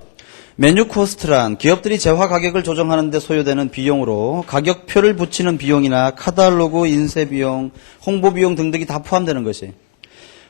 메뉴 코스트란 기업들이 재화 가격을 조정하는 데 소요되는 비용으로 가격표를 붙이는 비용이나 카탈로그 인쇄 비용, 홍보 비용 등등이 다 포함되는 것이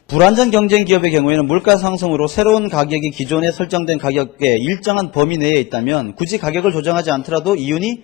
불완전 경쟁 기업의 경우에는 물가 상승으로 새로운 가격이 기존에 설정된 가격의 일정한 범위 내에 있다면 굳이 가격을 조정하지 않더라도 이윤이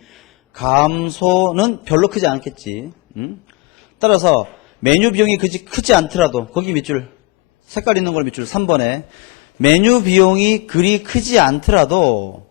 감소는 별로 크지 않겠지. 따라서 메뉴 비용이 크지 않더라도 거기 밑줄 색깔 있는 걸 밑줄 3번에 메뉴 비용이 그리 크지 않더라도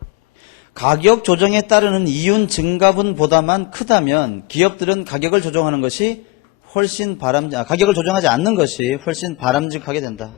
가격 조정에 따르는 이윤 증가분보다만 크다면 기업들은 가격을 조정하는 것이 훨씬 가격을 조정하지 않는 것이 훨씬 바람직하게 된다.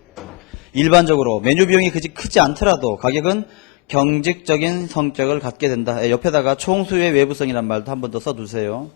일반적으로 메뉴 비용이 크지 않더라도 가격은 경직적인 성격을 갖게 된다. 옆에다가 총수요의 외부성이란 말도 한 번 더 써두세요.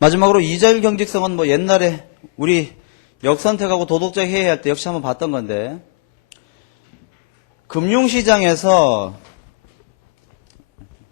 마지막으로 이자율 경직성은 뭐 옛날에 우리 역선택하고 도덕적 해야 할 때 역시 한번 봤던 건데 금융시장에서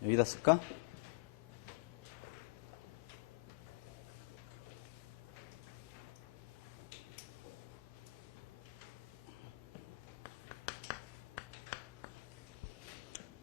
여기다 쓸까?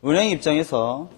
은행 입장에서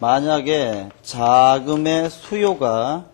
만약에 자금의 수요가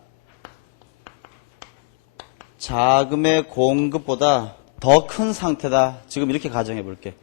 자금의 공급보다 더 큰 상태다. 지금 이렇게 가정해 볼게.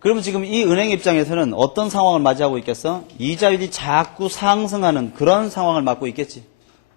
그러면 지금 이 은행 입장에서는 어떤 상황을 맞이하고 있겠어? 이자율이 자꾸 상승하는 그런 상황을 맞고 있겠지.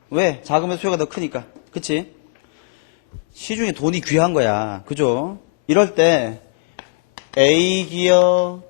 왜? 자금의 수요가 더 크니까. 그치? 시중에 돈이 귀한 거야. 그죠? 이럴 때 A 기업,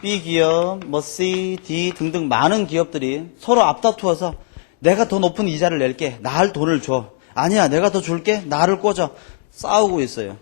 B 기업, C, D 등등 많은 기업들이 서로 앞다투어서 내가 더 높은 이자를 낼게. 나할 돈을 줘. 아니야, 내가 더 줄게. 나를 꽂아. 싸우고 있어요.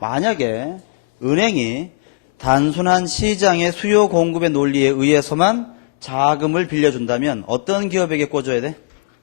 만약에 은행이 단순한 시장의 수요 공급의 논리에 의해서만 자금을 빌려준다면 어떤 기업에게 꽂아야 돼?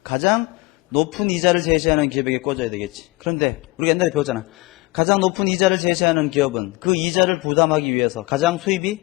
가장 높은 이자를 제시하는 기업에게 꽂아야 되겠지. 그런데 우리가 옛날에 배웠잖아. 가장 높은 이자를 제시하는 기업은 그 이자를 부담하기 위해서 가장 수입이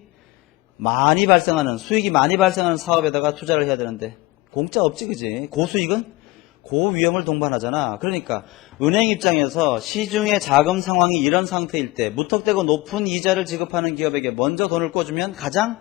많이 발생하는, 수익이 많이 발생하는 사업에다가 투자를 해야 되는데 공짜 없지, 그지? 고수익은 고위험을 동반하잖아. 그러니까 은행 입장에서 시중의 자금 상황이 이런 상태일 때 무턱대고 높은 이자를 지급하는 기업에게 먼저 돈을 꿔주면 가장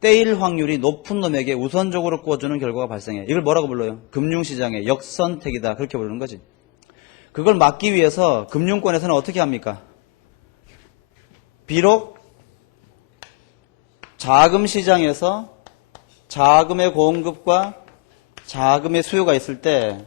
떼일 확률이 높은 놈에게 우선적으로 꿔주는 결과가 발생해. 이걸 뭐라고 불러요? 금융시장의 역선택이다. 그렇게 부르는 거지. 그걸 막기 위해서 금융권에서는 어떻게 합니까? 비록 자금 시장에서 자금의 공급과 자금의 수요가 있을 때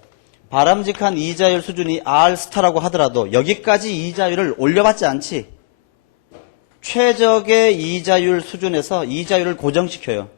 바람직한 이자율 수준이 R스타라고 하더라도 여기까지 이자율을 올려받지 않지. 최적의 이자율 수준에서 이자율을 고정시켜요.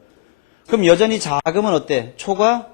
그럼 여전히 자금은 어때? 초과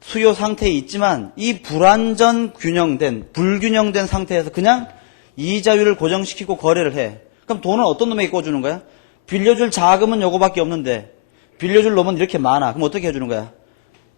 수요 상태에 있지만 이 불균형된 상태에서 그냥 이자율을 고정시키고 거래를 해. 그럼 돈은 어떤 놈에게 꿔주는 거야? 빌려줄 자금은 요거밖에 없는데 빌려줄 놈은 이렇게 많아. 그럼 어떻게 해주는 거야?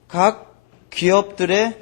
각 기업들의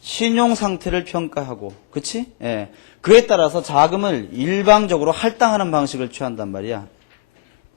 신용 상태를 평가하고, 그치? 예. 그에 따라서 자금을 일방적으로 할당하는 방식을 취한단 말이야.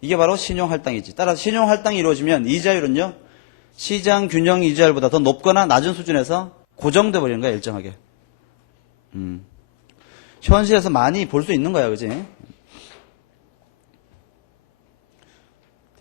이게 바로 신용 할당이지. 따라서 신용 할당이 이루어지면 이자율은요, 시장 균형 이자율보다 더 높거나 낮은 수준에서 고정돼 버리는 거야, 일정하게. 현실에서 많이 볼 수 있는 거야, 그지?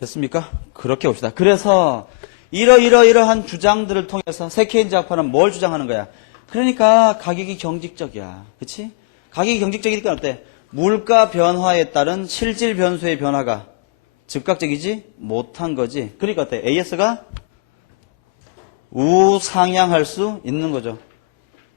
됐습니까? 그렇게 봅시다. 그래서 이러한 주장들을 통해서 세케인지 학파는 뭘 주장하는 거야? 그러니까 가격이 경직적이야. 그치? 가격이 경직적이니까 어때? 물가 변화에 따른 실질 변수의 변화가 즉각적이지 못한 거지. 그러니까 어때? AS가 우상향할 수 있는 거죠.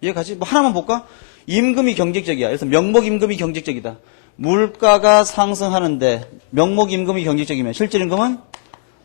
이해가지? 뭐 하나만 볼까? 임금이 경직적이야. 그래서 명목 임금이 경직적이다. 물가가 상승하는데 명목 임금이 경직적이면 실질 임금은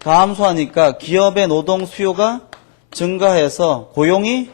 감소하니까 기업의 노동 수요가 증가해서 고용이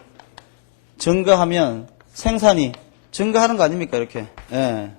증가하면 생산이 증가하는 거 아닙니까? 이렇게. 예.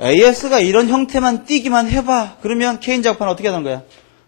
AS가 이런 형태만 띄기만 해봐. 그러면 케인즈 학파는 어떻게 하는 거야?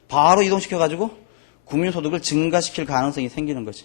바로 이동시켜가지고 국민소득을 증가시킬 가능성이 생기는 거지.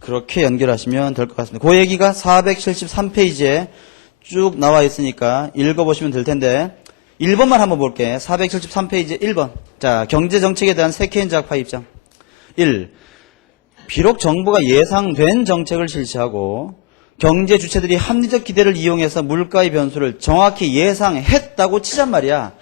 그렇게 연결하시면 될 것 같습니다. 그 얘기가 473페이지에 쭉 나와 있으니까 읽어보시면 될 텐데 1번만 한번 볼게. 473페이지 1번. 자, 경제정책에 대한 세케인즈 학파 입장. 1. 비록 정부가 예상된 정책을 실시하고 경제 주체들이 합리적 기대를 이용해서 물가의 변수를 정확히 예상했다고 치잔 말이야.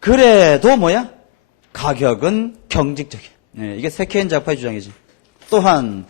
그래도 뭐야? 가격은 경직적이야. 네, 이게 세케인즈 학파의 주장이지. 또한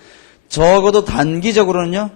적어도 단기적으로는요.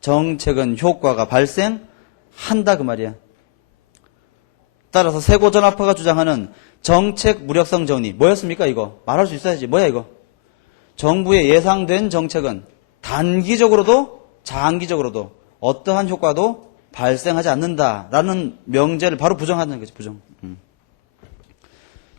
정책은 효과가 발생한다 그 말이야. 따라서 세고전학파가 주장하는 정책 무력성 정리. 뭐였습니까 이거? 말할 수 있어야지. 뭐야 이거? 정부의 예상된 정책은 단기적으로도 장기적으로도 어떠한 효과도 발생하지 않는다라는 명제를 바로 부정하는 거지. 부정.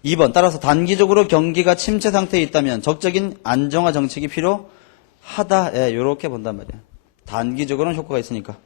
2번. 따라서 단기적으로 경기가 침체 상태에 있다면 적적인 안정화 정책이 필요하다. 예, 이렇게 본단 말이야. 단기적으로는 효과가 있으니까.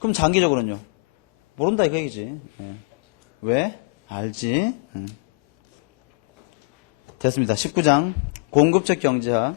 그럼 장기적으로는요? 모른다 이 얘기지. 예. 왜? 알지? 됐습니다. 19장 공급적 경제학.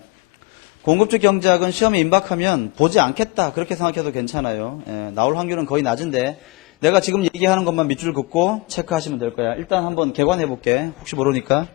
공급적 경제학은 시험에 임박하면 보지 않겠다 그렇게 생각해도 괜찮아요. 예, 나올 확률은 거의 낮은데 내가 지금 얘기하는 것만 밑줄 긋고 체크하시면 될 거야. 일단 한번 개관해 볼게. 혹시 모르니까.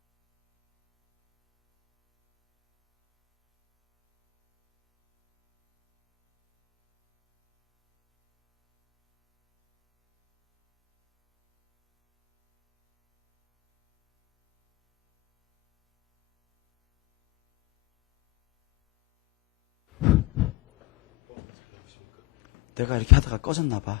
내가 이렇게 하다가 꺼졌나 봐.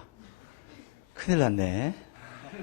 큰일 났네.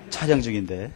촬영 중인데.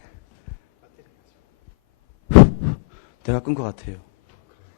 내가 끈 것 같아요.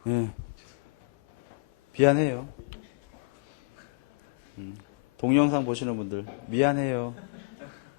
예. 미안해요. 동영상 보시는 분들 미안해요.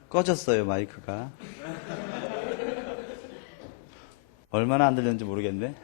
꺼졌어요, 마이크가. 얼마나 안 들렸는지 모르겠네.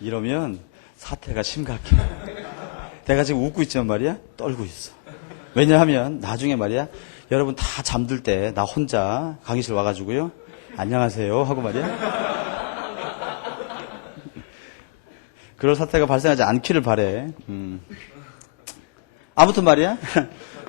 이러면 사태가 심각해. 내가 지금 웃고 있지만 말이야, 떨고 있어. 왜냐하면 나중에 말이야, 여러분 다 잠들 때 나 혼자 강의실 와가지고요, 안녕하세요 하고 말이야, 그럴 사태가 발생하지 않기를 바래. 아무튼 말이야,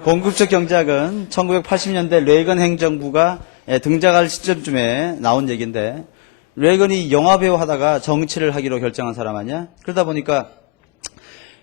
공급적 경제학은 1980년대 레이건 행정부가 등장할 시점쯤에 나온 얘기인데, 레이건이 영화배우 하다가 정치를 하기로 결정한 사람 아니야? 그러다 보니까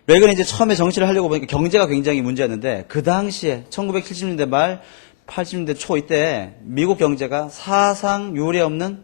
레이건이 이제 처음에 정치를 하려고 보니까 경제가 굉장히 문제였는데, 그 당시에 1970년대 말 80년대 초 이때 미국 경제가 사상 유례 없는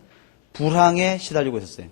불황에 시달리고 있었어요.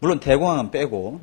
물론 대공황은 빼고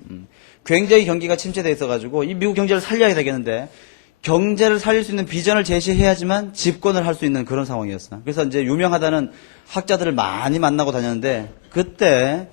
굉장히 경기가 침체돼 있어가지고 이 미국 경제를 살려야 되겠는데, 경제를 살릴 수 있는 비전을 제시해야지만 집권을 할 수 있는 그런 상황이었어. 그래서 이제 유명하다는 학자들을 많이 만나고 다녔는데, 그때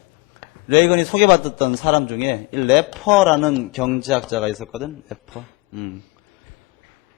레이건이 소개받았던 사람 중에 이 래퍼라는 경제학자가 있었거든. 래퍼.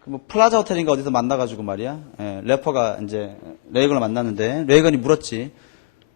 뭐 플라자 호텔인가 어디서 만나가지고 말이야. 래퍼가 이제 레이건을 만났는데, 레이건이 물었지.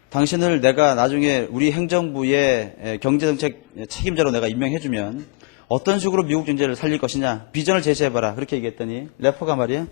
당신을 내가 나중에 우리 행정부의 경제정책 책임자로 내가 임명해주면 어떤 식으로 미국 경제를 살릴 것이냐, 비전을 제시해봐라. 그렇게 얘기했더니 래퍼가 말이야,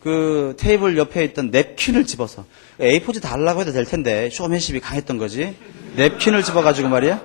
그 테이블 옆에 있던 냅킨을 집어서, A4지 달라고 해도 될 텐데 쇼맨십이 강했던 거지, 냅킨을 집어가지고 말이야,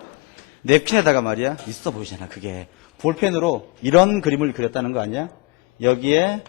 냅킨에다가 말이야, 있어 보이잖아, 그게 볼펜으로 이런 그림을 그렸다는 거 아니야? 여기에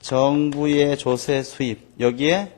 정부의 조세 수입, 여기에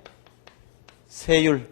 세율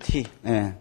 T, 예.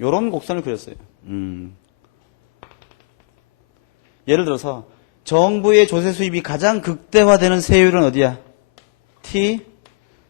요런 곡선을 그렸어요. 예를 들어서 정부의 조세 수입이 가장 극대화되는 세율은 어디야? T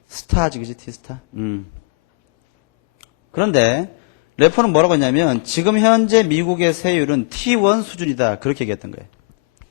스타지, 그지? T 스타. 그런데 래퍼는 뭐라고 했냐면, 지금 현재 미국의 세율은 T1 수준이다, 그렇게 얘기했던 거예요.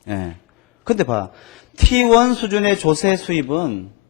예. 근데 봐, T1 수준의 조세 수입은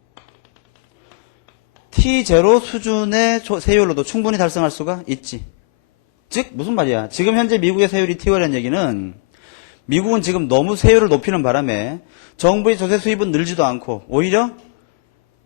T0 수준의 세율로도 충분히 달성할 수가 있지. 즉 무슨 말이야, 지금 현재 미국의 세율이 T1이라는 얘기는, 미국은 지금 너무 세율을 높이는 바람에 정부의 조세 수입은 늘지도 않고 오히려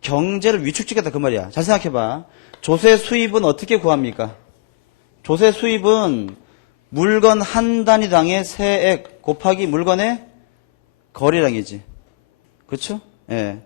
경제를 위축시켰다, 그 말이야. 잘 생각해봐. 조세 수입은 어떻게 구합니까? 조세 수입은 물건 한 단위당의 세액 곱하기 물건의 거래량이지. 그렇죠? 예.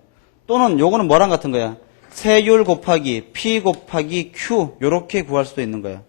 또는 요거는 뭐랑 같은 거야? 세율 곱하기 P 곱하기 Q, 요렇게 구할 수도 있는 거야.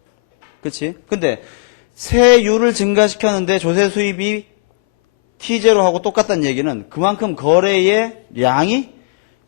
그렇지? 근데 세율을 증가시켰는데 조세 수입이 T0하고 똑같다는 얘기는 그만큼 거래의 양이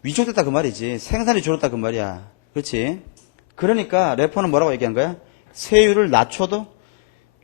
위축됐다 그 말이지. 생산이 줄었다 그 말이야. 그렇지? 그러니까 래퍼는 뭐라고 얘기한 거야? 세율을 낮춰도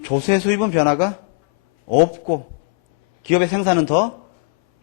조세 수입은 변화가 없고 기업의 생산은 더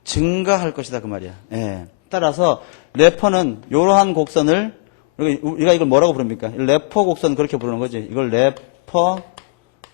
증가할 것이다 그 말이야. 예. 따라서 래퍼는 이러한 곡선을, 우리가 이걸 뭐라고 부릅니까? 래퍼 곡선, 그렇게 부르는 거지. 이걸 래퍼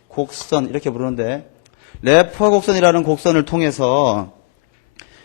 곡선 이렇게 부르는데, 래퍼 곡선이라는 곡선을 통해서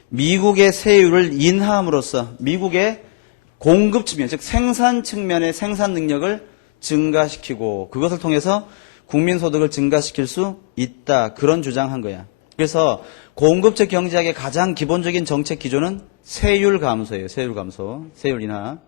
미국의 세율을 인하함으로써 미국의 공급 측면, 즉 생산 측면의 생산 능력을 증가시키고 그것을 통해서 국민소득을 증가시킬 수 있다, 그런 주장한 거야. 그래서 공급적 경제학의 가장 기본적인 정책 기조는 세율 감소예요. 세율 감소, 세율 인하.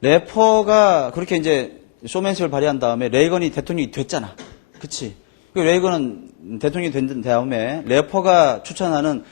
래퍼가 그렇게 이제 쇼맨십을 발휘한 다음에 레이건이 대통령이 됐잖아. 그치? 레이건은 대통령이 된 다음에 래퍼가 추천하는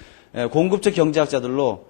공급적 경제학자들로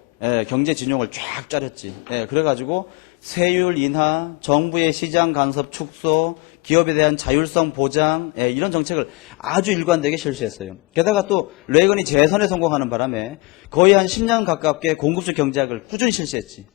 경제 진용을 쫙 짜렸지. 그래가지고 세율 인하, 정부의 시장 간섭 축소, 기업에 대한 자율성 보장, 이런 정책을 아주 일관되게 실시했어요. 게다가 또 레이건이 재선에 성공하는 바람에 거의 한 10년 가깝게 공급적 경제학을 꾸준히 실시했지.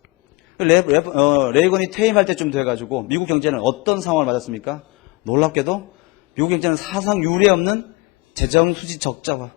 레이건이 퇴임할 때쯤 돼가지고 미국 경제는 어떤 상황을 맞았습니까? 놀랍게도 미국 경제는 사상 유례 없는 재정수지 적자와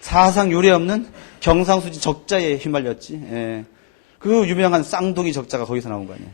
사상 유례 없는 경상수지 적자에 휘말렸지. 그 유명한 쌍둥이 적자가 거기서 나온 거 아니야.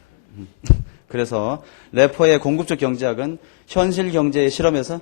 그래서 래퍼의 공급적 경제학은 현실 경제의 실험에서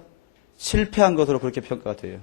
실패한 것으로 그렇게 평가가 돼요.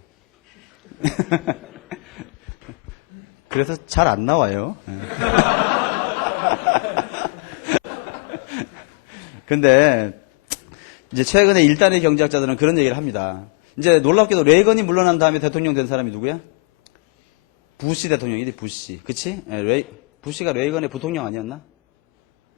그래서 잘 안 나와요. 근데 이제 최근에 일단의 경제학자들은 그런 얘기를 합니다. 이제 놀랍게도 레이건이 물러난 다음에 대통령 된 사람이 누구야? 부시 대통령이지, 부시. 그치? 부시가 레이건의 부통령 아니었나?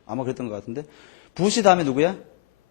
아마 그랬던 것 같은데. 부시 다음에 누구야?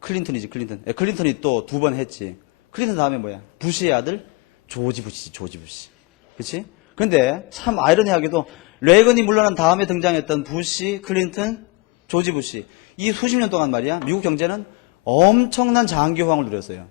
클린턴이지, 클린턴. 클린턴이 또 2번 했지. 클린턴 다음에 뭐야? 부시의 아들? 조지 부시지, 조지 부시. 그치? 근데 참 아이러니하게도 레이건이 물러난 다음에 등장했던 부시, 클린턴, 조지 부시. 이 수십 년 동안 말이야, 미국 경제는 엄청난 장기 호황을 누렸어요.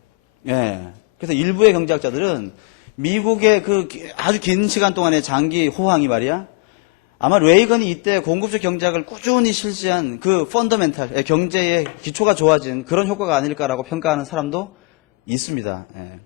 예. 그래서 일부의 경제학자들은 미국의 그 아주 긴 시간 동안의 장기 호황이 말이야, 아마 레이건이 이때 공급적 경제학을 꾸준히 실시한 그 펀더멘탈, 경제의 기초가 좋아진 그런 효과가 아닐까라고 평가하는 사람도 있습니다. 예.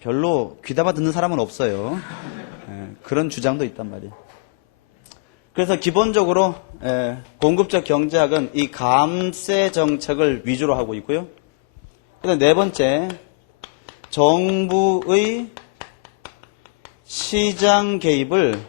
별로 귀담아 듣는 사람은 없어요. 예. 그런 주장도 있단 말이에요. 그래서 기본적으로 공급적 경제학은 이 감세 정책을 위주로 하고 있고요. 그다음 네 번째, 정부의 시장 개입을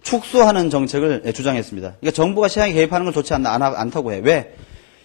축소하는 정책을 주장했습니다. 그러니까 정부가 시장에 개입하는 건 좋지 않다고 해. 왜?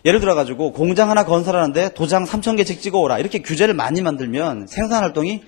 예를 들어가지고 공장 하나 건설하는데 도장 3,000개씩 찍어오라. 이렇게 규제를 많이 만들면 생산활동이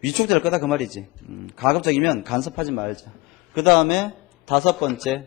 위축될 거다 그 말이지. 가급적이면 간섭하지 말자. 그 다음에 다섯 번째,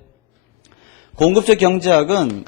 공급적 경제학은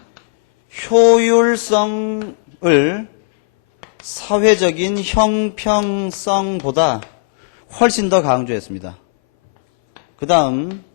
효율성을 사회적인 형평성보다 훨씬 더 강조했습니다. 그 다음,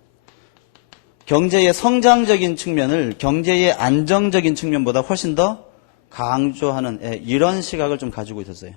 경제의 성장적인 측면을 경제의 안정적인 측면보다 훨씬 더 강조하는 이런 시각을 좀 가지고 있었어요.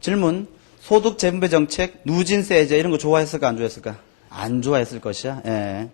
질문, 소득 재분배 정책, 누진세제 이런 거 좋아했을까 안 좋아했을까? 안 좋아했을 것이야.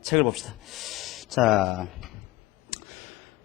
책을 봅시다. 자,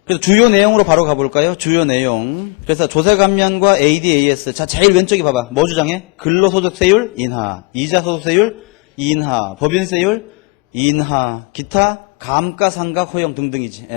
그래서 주요 내용으로 바로 가볼까요? 주요 내용. 그래서 조세 감면과 ADAS. 자, 제일 왼쪽에 봐봐. 뭐 주장해? 근로소득세율 인하, 이자소득세율 인하, 법인세율 인하, 기타 감가상각 허용 등등이지.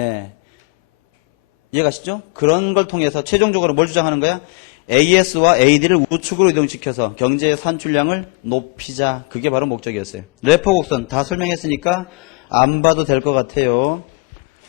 이해가시죠? 그런 걸 통해서 최종적으로 뭘 주장하는 거야? AS와 AD를 우측으로 이동시켜서 경제의 산출량을 높이자. 그게 바로 목적이었어요. 레포 곡선 다 설명했으니까 안 봐도 될 것 같아요.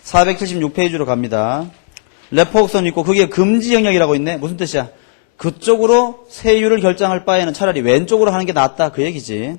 476페이지로 갑니다. 레포 곡선 있고 그게 금지 영역이라고 있네. 무슨 뜻이야? 그쪽으로 세율을 결정할 바에는 차라리 왼쪽으로 하는 게 낫다. 그 얘기지.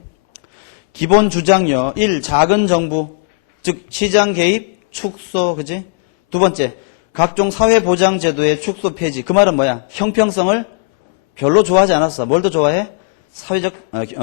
기본 주장요. 1. 작은 정부, 즉 시장 개입 축소. 그지? 두 번째, 각종 사회보장제도의 축소 폐지. 그 말은 뭐야? 형평성을 별로 좋아하지 않았어. 뭘 더 좋아해?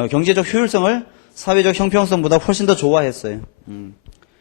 경제적 효율성을 사회적 형평성보다 훨씬 더 좋아했어요.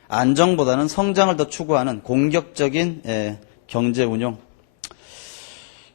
안정보다는 성장을 더 추구하는 공격적인 경제 운용.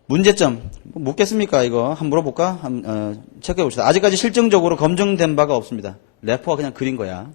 문제점 묻겠습니까? 이거 한번 물어볼까? 체크해 봅시다. 아직까지 실증적으로 검증된 바가 없습니다. 레포가 그냥 그린 거야.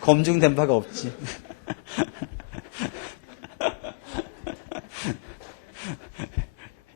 검증된 바가 없지.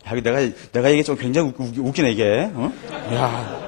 야, 내가 이게 좀 굉장히 웃기네 이게. 어? 야.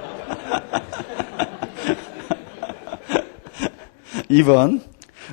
2번,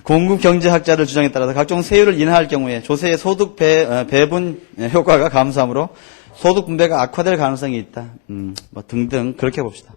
공급경제학자들 주장에 따라서 각종 세율을 인하할 경우에 조세의 소득 배분 효과가 감소하므로 소득 분배가 악화될 가능성이 있다. 뭐 등등 그렇게 봅시다.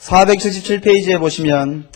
477페이지에 보시면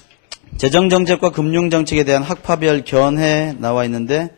재정정책과 금융정책에 대한 학파별 견해 나와 있는데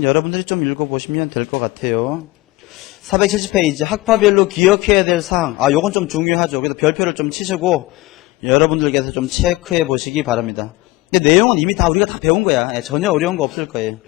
여러분들이 좀 읽어보시면 될 것 같아요. 470페이지 학파별로 기억해야 될 사항. 요건 좀 중요하죠. 그래서 별표를 좀 치시고 여러분들께서 좀 체크해 보시기 바랍니다. 근데 내용은 이미 우리가 다 배운 거야. 전혀 어려운 거 없을 거예요.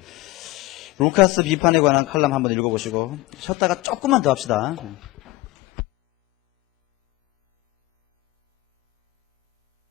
루카스 비판에 관한 칼럼 한번 읽어보시고 쉬었다가 조금만 더 합시다.